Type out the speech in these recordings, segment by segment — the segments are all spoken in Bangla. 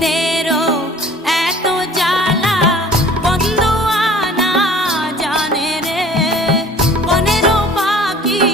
প্রীতেরও এত জ্বালা বন্ধু আনা জানে রে। 15 পাখি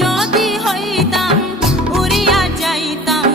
যদি হইতাম উড়িয়া যাইতাম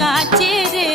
কাছে রে।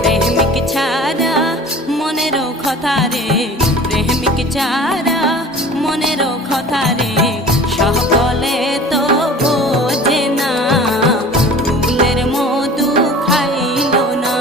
প্রেমিক ছাড়া মনেরও কথা রে, প্রেমিক ছাড়া মনেরও কথা রে। সকলে তো বোঝে না, ফুলের মধু খাইল না।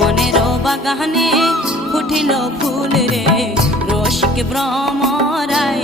মনেরও বাগানে ফুটিল ফুল রে, রসিক ভ্রমরাই